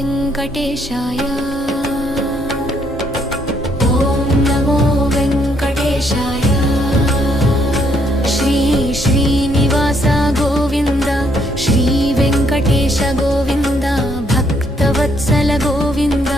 वेङ्कटेशाय। ॐ नमो वेङ्कटेशाय। श्री श्रीनिवास गोविन्द, श्री वेङ्कटेश गोविन्द, भक्तवत्सल गोविन्द,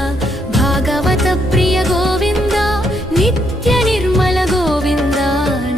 भागवत प्रिय गोविन्द, नित्य निर्मल गोविन्द,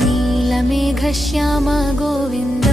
नीलमेघश्याम गोविन्द,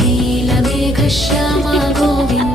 नीलमेघश्याम गोविन्द।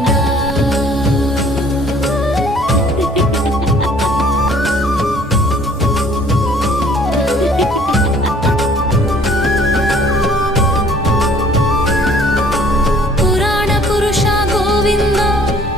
पुराण पुरुष गोविन्द,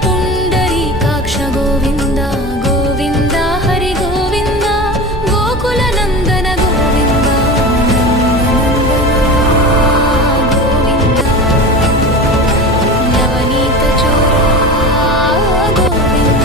पुण्डरीकाक्ष गोविन्द, गोविन्द हरि गोविन्द, गोकुल नन्दन गोविन्द, गोविन्द नवनीत चोरा गोविन्द,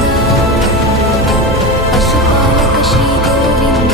पशुपालक श्री गोविन्द,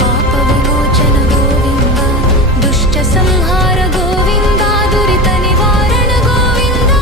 पाप विमोचन गोविन्द, दुष्ट संहार गोविन्द, दुरित निवारण गोविन्द,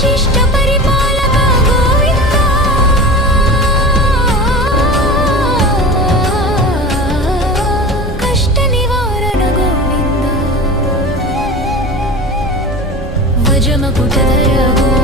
शिष्ट परिपालक गोविन्द, कष्ट निवारण गोविन्द, वजमकुटधर गोविन्द।